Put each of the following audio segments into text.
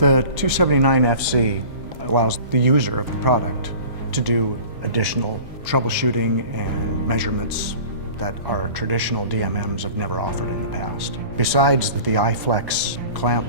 The 279 FC allows the user of the product to do additional troubleshooting and measurements that our traditional DMMs have never offered in the past. Besides the iFlex clamp,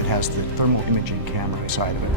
it has the thermal imaging camera inside of it.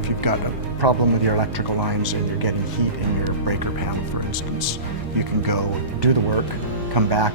If you've got a problem with your electrical lines and you're getting heat in your breaker panel, for instance, you can go do the work, come back,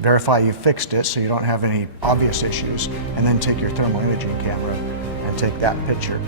verify you fixed it so you don't have any obvious issues, and then take your thermal imaging camera and take that picture,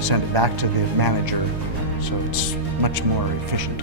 send it back to the manager, so it's much more efficient.